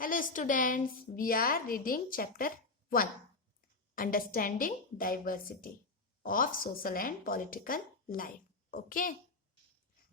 Hello students, we are reading chapter 1, Understanding Diversity of Social and Political Life. Okay,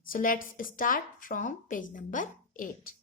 so let's start from page number 8.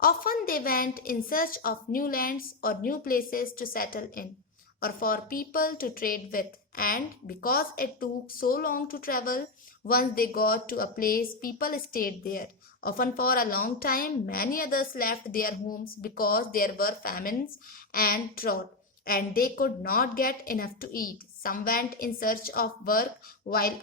Often they went in search of new lands or new places to settle in, or for people to trade with, and because it took so long to travel, once they got to a place, people stayed there. Often for a long time, many others left their homes because there were famines and drought, and they could not get enough to eat. Some went in search of work, while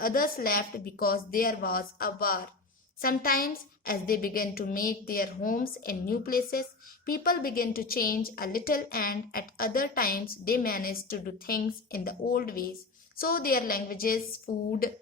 others left because there was a war. Sometimes, as they begin to make their homes in new places, people begin to change a little, and at other times, they manage to do things in the old ways. So, their languages, food,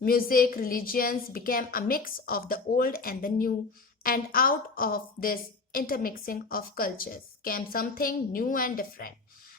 music, religions became a mix of the old and the new, and out of this intermixing of cultures came something new and different.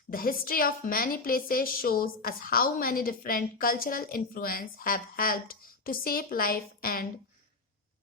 The history of many places shows us how many different cultural influences have helped to shape life and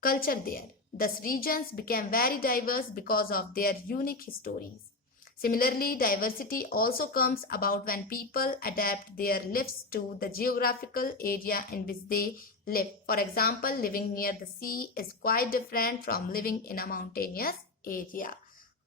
culture there. Thus, regions became very diverse because of their unique histories. Similarly, diversity also comes about when people adapt their lives to the geographical area in which they live. For example, living near the sea is quite different from living in a mountainous area.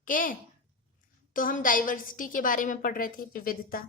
Okay? तो हम diversity के बारे में पढ़ रहे थे, विविधता।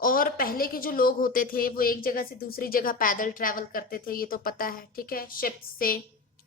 और पहले के जो लोग होते थे वो एक जगह से दूसरी जगह पैदल ट्रैवल करते थे, ये तो पता है, ठीक है, शिप से,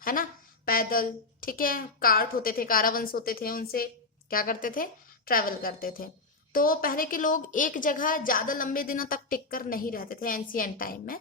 है ना, पैदल, ठीक है, कार्ट होते थे, कारावंश होते थे, उनसे क्या करते थे, ट्रैवल करते थे। तो पहले के लोग एक जगह ज्यादा लंबे दिनों तक टिक कर नहीं रहते थे एंशिएंट टाइम में।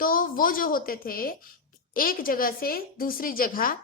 तो वो जो होते थे एक जगह से दूसरी जगह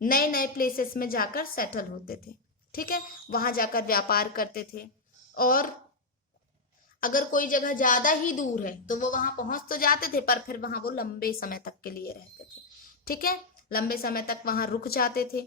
नए नए प्लेसेस में जाकर सेटल होते थे, ठीक है, वहां जाकर व्यापार करते थे। और अगर कोई जगह ज्यादा ही दूर है तो वो वहां पहुंच तो जाते थे, पर फिर वहां वो लंबे समय तक के लिए रहते थे, ठीक है, लंबे समय तक वहां रुक जाते थे।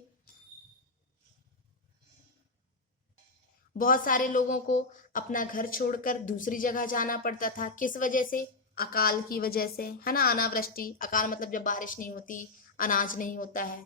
बहुत सारे लोगों को अपना घर छोड़कर दूसरी जगह जाना पड़ता था। किस वजह से? अकाल की वजह से, है ना, अनावृष्टि। अकाल मतलब जब बारिश नहीं होती, अनाज नहीं होता है,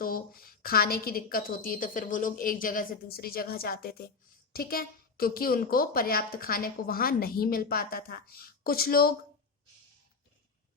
तो खाने की दिक्कत होती है, तो फिर वो लोग एक जगह से दूसरी जगह जाते थे, ठीक है, क्योंकि उनको पर्याप्त खाने को वहां नहीं मिल पाता था। कुछ लोग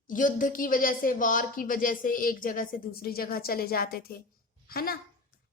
युद्ध की वजह से, वॉर की वजह से एक जगह से दूसरी जगह चले जाते थे, है ना।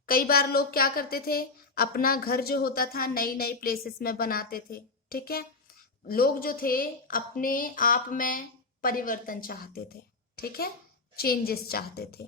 कई बार लोग क्या करते थे, अपना घर जो होता था नई नई प्लेसेस में बनाते थे, ठीक है। लोग जो थे अपने आप में परिवर्तन चाहते थे, ठीक है, चेंजेस चाहते थे।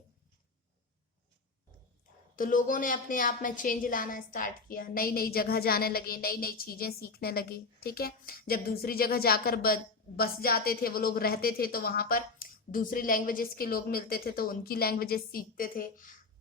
तो लोगों ने अपने आप में चेंज लाना स्टार्ट किया, नई नई जगह जाने लगे, नई नई चीजें सीखने लगे, ठीक है। जब दूसरी जगह जाकर बस जाते थे, वो लोग रहते थे, तो वहां पर दूसरी लैंग्वेजेस के लोग मिलते थे, तो उनकी लैंग्वेजेस सीखते थे।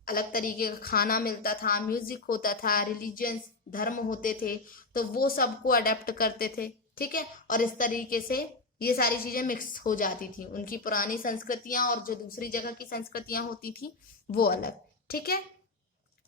अलग तरीके का खाना मिलता था, म्यूजिक होता था, रिलीजियंस, धर्म होते थे, तो वो सबको अडेप्ट करते थे, ठीक है। और इस तरीके से ये सारी चीजें मिक्स हो जाती थी, उनकी पुरानी संस्कृतियां और जो दूसरी जगह की संस्कृतियां होती थी वो अलग, ठीक है,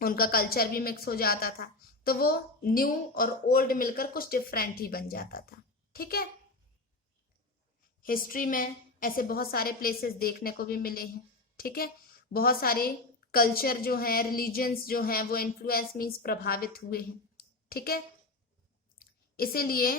उनका कल्चर भी मिक्स हो जाता था, तो वो न्यू और ओल्ड मिलकर कुछ डिफरेंट ही बन जाता था, ठीक है। हिस्ट्री में ऐसे बहुत सारे प्लेसेस देखने को भी मिले हैं, ठीक है। बहुत सारे कल्चर जो हैं, रिलीजन्स जो हैं, वो इन्फ्लुएंस मीन्स प्रभावित हुए हैं, ठीक है। इसीलिए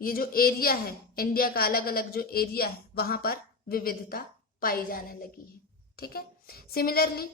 ये जो एरिया है इंडिया का, अलग अलग जो एरिया है, वहां पर विविधता पाई जाने लगी है, ठीक है। सिमिलरली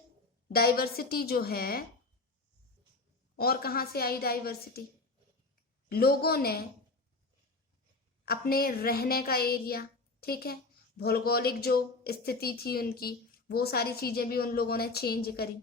डाइवर्सिटी जो है, और कहां से आई डाइवर्सिटी? लोगों ने अपने रहने का एरिया, ठीक है, भौगोलिक जो स्थिति थी उनकी, वो सारी चीजें भी उन लोगों ने चेंज करी।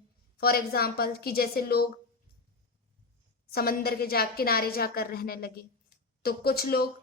फॉर एग्जाम्पल कि जैसे लोग समंदर के किनारे जाकर रहने लगे, तो कुछ लोग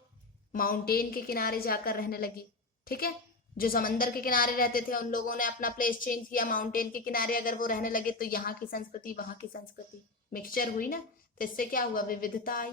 माउंटेन के किनारे जाकर रहने लगे, ठीक है। जो समंदर के किनारे रहते थे उन लोगों ने अपना प्लेस चेंज किया, माउंटेन के किनारे अगर वो रहने लगे तो यहाँ की संस्कृति वहां की संस्कृति मिक्सचर हुई ना, तो इससे क्या हुआ, विविधता आई,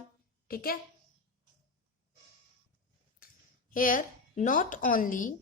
ठीक है। Here, not only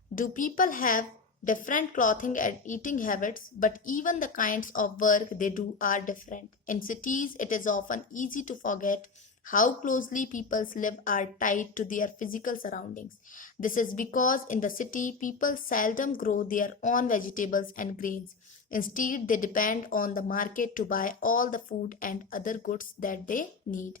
do people have different clothing and eating habits, but even the kinds of work they do are different. In cities, it is often easy to forget How closely people's live are tied to their physical surroundings. This is because in the city, people seldom grow their own vegetables and grains. Instead, they depend on the market to buy all the food and other goods that they need.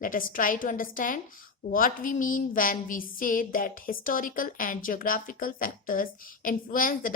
Let us try to understand what we mean when we say that historical and geographical factors influence the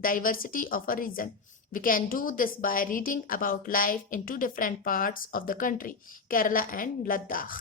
diversity of a region. We can do this by reading about life in two different parts of the country, Kerala and Ladakh.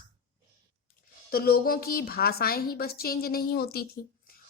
तो लोगों की भाषाएं ही बस change नहीं होती थी,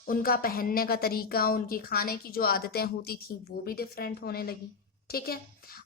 उनका पहनने का तरीका, उनकी खाने की जो आदतें होती थी वो भी डिफरेंट होने लगी। ठीक है,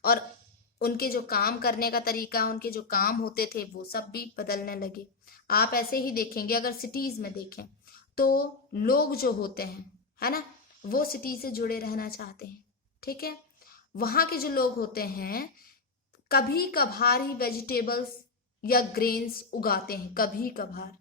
और उनके जो काम करने का तरीका, उनके जो काम होते थे वो सब भी बदलने लगे। आप ऐसे ही देखेंगे, अगर सिटीज में देखें तो लोग जो होते हैं, है ना, वो सिटी से जुड़े रहना चाहते हैं। ठीक है, वहां के जो लोग होते हैं कभी कभार ही वेजिटेबल्स या ग्रेन्स उगाते हैं, कभी कभार।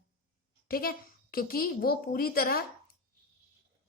ठीक है, क्योंकि वो पूरी तरह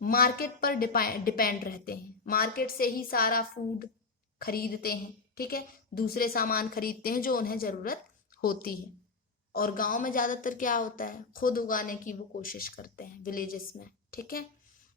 मार्केट पर डिपेंड रहते हैं, मार्केट से ही सारा फूड खरीदते हैं। ठीक है, दूसरे सामान खरीदते हैं जो उन्हें जरूरत होती है। और गांव में ज्यादातर क्या होता है, खुद उगाने की वो कोशिश करते हैं विलेजेस में। ठीक है,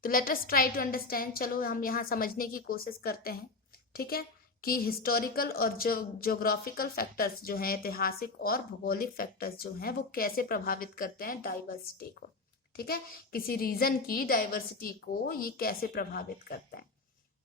तो let us try to understand. चलो हम यहाँ समझने की कोशिश करते हैं। ठीक है, कि हिस्टोरिकल और ज्योग्राफिकल फैक्टर्स जो हैं, ऐतिहासिक और भौगोलिक फैक्टर्स जो हैं, वो कैसे प्रभावित करते हैं डाइवर्सिटी को। ठीक है, किसी रीजन की डाइवर्सिटी को ये कैसे प्रभावित करता है।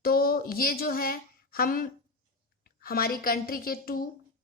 तो ये जो है हम हमारी कंट्री के टू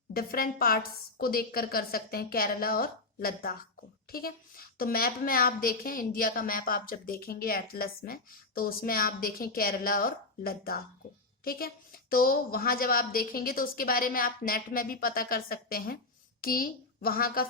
डिफरेंट पार्ट्स को देखकर कर सकते हैं, केरला और लद्दाख को। ठीक है, तो मैप में आप देखें, इंडिया का मैप आप जब देखेंगे एटलस में, तो उसमें आप देखें केरला और लद्दाख को। ठीक है, तो वहां जब आप देखेंगे तो उसके बारे में आप नेट में भी पता कर सकते हैं कि वहां का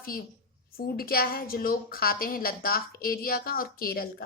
फूड क्या है जो लोग खाते हैं लद्दाख एरिया का और केरल का,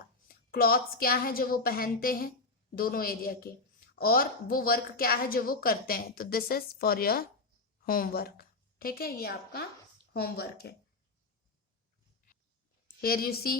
क्लॉथ्स क्या है जो वो पहनते हैं दोनों एरिया के, और वो वर्क क्या है जो वो करते हैं। तो this is for your homework. ठीक है, ये आपका होमवर्क है। Here you see,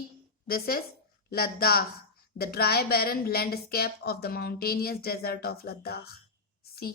this is Ladakh, the dry barren landscape of the mountainous desert of Ladakh. See,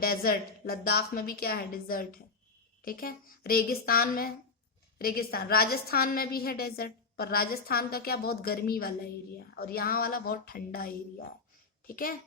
desert, Ladakh में भी क्या है, डेजर्ट है। ठीक है, रेगिस्तान में, रेगिस्तान राजस्थान में भी है डेजर्ट, पर राजस्थान का क्या बहुत गर्मी वाला एरिया है और यहाँ वाला बहुत ठंडा एरिया है। ठीक है,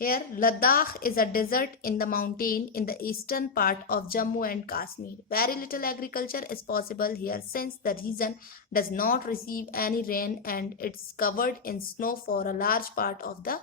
here Ladakh is a desert in the mountain in the eastern part of Jammu and Kashmir. Very little agriculture is possible here since the region does not receive any rain and it's covered in snow for a large part of the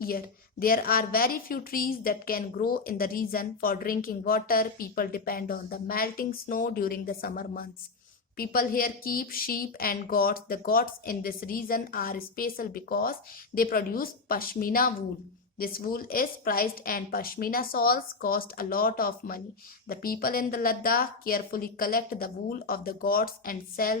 year. There are very few trees that can grow in the region. For drinking water, people depend on the melting snow during the summer months. People here keep sheep and goats. The goats in this region are special because they produce pashmina wool. This wool is prized and pashmina shawls cost a lot of money. The people in the Ladakh carefully collect the wool of the goats and sell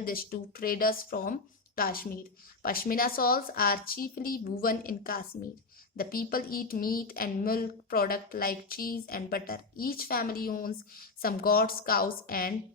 this to traders from Kashmir. Pashmina shawls are chiefly woven in Kashmir. The people eat meat and milk products like cheese and butter. Each family owns some goats, cows, and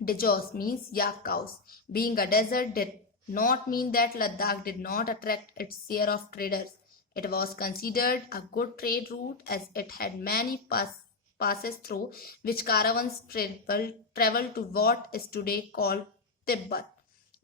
dejos means yak cows. Being a desert did not mean that Ladakh did not attract its share of traders. It was considered a good trade route as it had many passes through which caravans traveled to what is today called Tibet.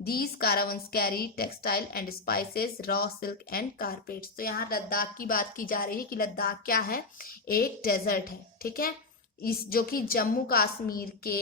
These caravans carried textile and spices, raw silk and carpets. तो यहाँ लद्दाख की बात की जा रही है कि लद्दाख क्या है, एक डेजर्ट है। ठीक है, इस जो कि जम्मू कश्मीर के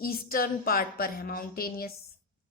ईस्टर्न पार्ट पर है, माउंटेनियस।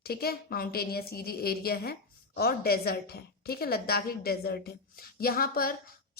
ठीक है, माउंटेनियस एरिया है और डेजर्ट है। ठीक है, लद्दाख एक डेजर्ट है। यहाँ पर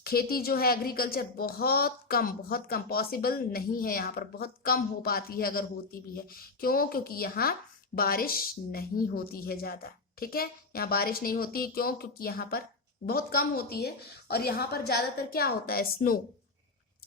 खेती जो है, एग्रीकल्चर बहुत कम पॉसिबल नहीं है, यहाँ पर बहुत कम हो पाती है, अगर होती भी है। क्यों? क्योंकि यहाँ बारिश नहीं होती है ज्यादा। ठीक है, यहाँ बारिश नहीं होती है। क्यों? क्योंकि यहाँ पर बहुत कम होती है और यहाँ पर ज्यादातर क्या होता है, स्नो।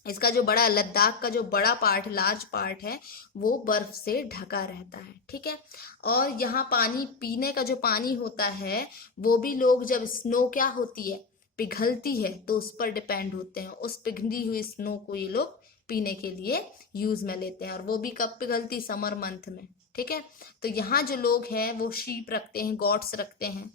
इसका जो बड़ा लद्दाख का जो बड़ा पार्ट, लार्ज पार्ट है, वो बर्फ से ढका रहता है। ठीक है, और यहाँ पानी, पीने का जो पानी होता है, वो भी लोग जब स्नो क्या होती है, पिघलती है, तो उस पर डिपेंड होते हैं। उस पिघली हुई स्नो को ये लोग पीने के लिए यूज में लेते हैं, और वो भी कब पिघलती, समर मंथ में। ठीक है, तो यहाँ जो लोग हैं वो शीप रखते हैं, गॉट्स रखते हैं,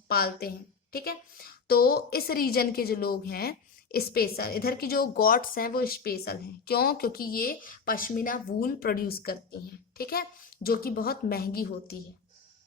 पालते हैं। ठीक है, तो इस रीजन के जो लोग हैं, स्पेशल, इधर की जो गॉड्स हैं वो स्पेशल हैं। क्यों? क्योंकि ये पश्मीना वूल प्रोड्यूस करती हैं, ठीक है, जो कि बहुत महंगी होती है।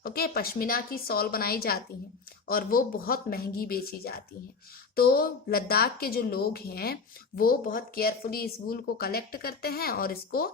ओके, पश्मीना की सॉल बनाई जाती हैं और वो बहुत महंगी बेची जाती हैं। तो लद्दाख के जो लोग हैं वो बहुत केयरफुली इस वूल को कलेक्ट करते हैं और इसको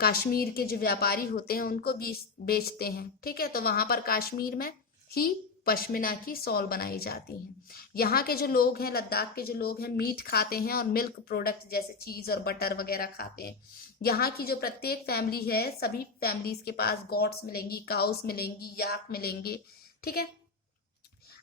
कश्मीर के जो व्यापारी होते हैं उनको बेचते हैं, ठीक है। तो वहां पर कश्मीर में ही पश्मीना की सॉल बनाई जाती हैं। यहाँ के जो लोग हैं, लद्दाख के जो लोग हैं, मीट खाते हैं और मिल्क प्रोडक्ट जैसे चीज और बटर वगैरह खाते हैं। यहाँ की जो प्रत्येक फैमिली है, सभी फैमिलीज के पास गॉट्स मिलेंगी, काउस मिलेंगी, याक मिलेंगे, ठीक है।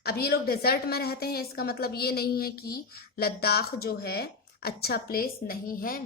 अब ये लोग डेजर्ट में रहते हैं, इसका मतलब ये नहीं है कि लद्दाख जो है अच्छा प्लेस नहीं है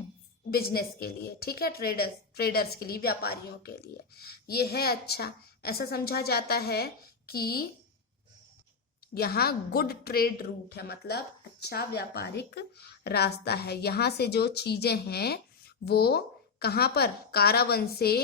बिजनेस के लिए, ठीक है, ट्रेडर्स के लिए, व्यापारियों के लिए ये है अच्छा। ऐसा समझा जाता है कि यहाँ गुड ट्रेड रूट है, मतलब अच्छा व्यापारिक रास्ता है। यहाँ से जो चीजें हैं वो कहाँ पर, कारावन से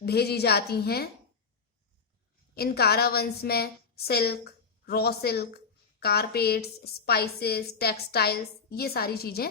भेजी जाती हैं। इन कारावंस में silk, raw silk, carpets, spices, textiles, ये सारी चीजें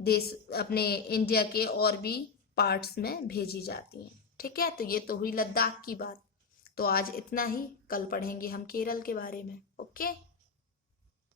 देश अपने इंडिया के और भी पार्ट्स में भेजी जाती हैं, ठीक है। तो ये तो हुई लद्दाख की बात। तो आज इतना ही, कल पढ़ेंगे हम केरल के बारे में। ओके।